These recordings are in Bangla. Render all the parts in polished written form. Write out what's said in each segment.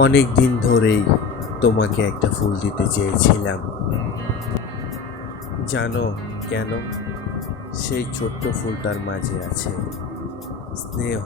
অনেক দিন ধরেই তোমাকে একটা ফুল দিতে চেয়েছিলাম। জানো কেন? সেই ছোট্ট ফুলটার মাঝে আছে স্নেহ,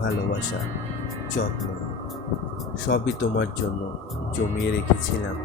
ভালোবাসা, যত্ন। সবই তোমার জন্য জমিয়ে রেখেছিলাম,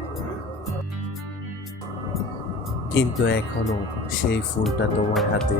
কিন্তু এখনো সেই ফুলটা তোমার হাতে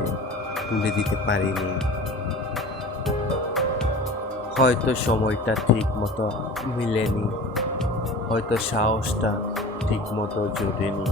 তুলে দিতে পারিনি। হয়তো সময়টা ঠিক মতো মিলেনি, হয়তো সাহসটা ঠিক মতো জোটেনি।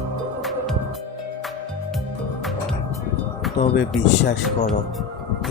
তবে বিশ্বাস করো,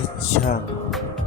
ইচ্ছা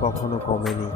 কখনো কমেনি।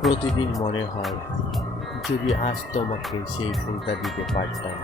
প্রতিদিন মনে হয়, যদি আজ তোমাকে সেই ফুলটা দিতে পারতাম,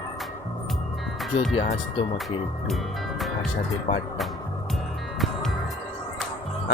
যদি আজ তোমাকে একটু হাসাতে পারতাম।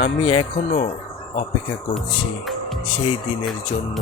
আমি এখনো অপেক্ষা করছি সেই দিনের জন্য,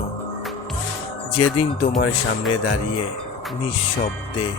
যেদিন তোমার সামনে দাঁড়িয়ে নিঃশব্দে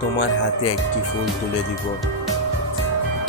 তোমার হাতে একটি ফুল তুলে দিব,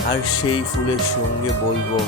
আর সেই ফুলের সঙ্গে বলবো,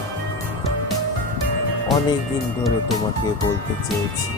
অনেক দিন ধরে তোমাকে বলতে চেয়েছি,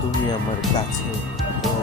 তুমি আমার কাছে ও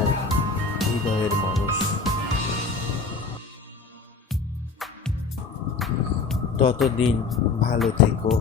হৃদয়ের মানুষ। ততদিন ভালো থেকো।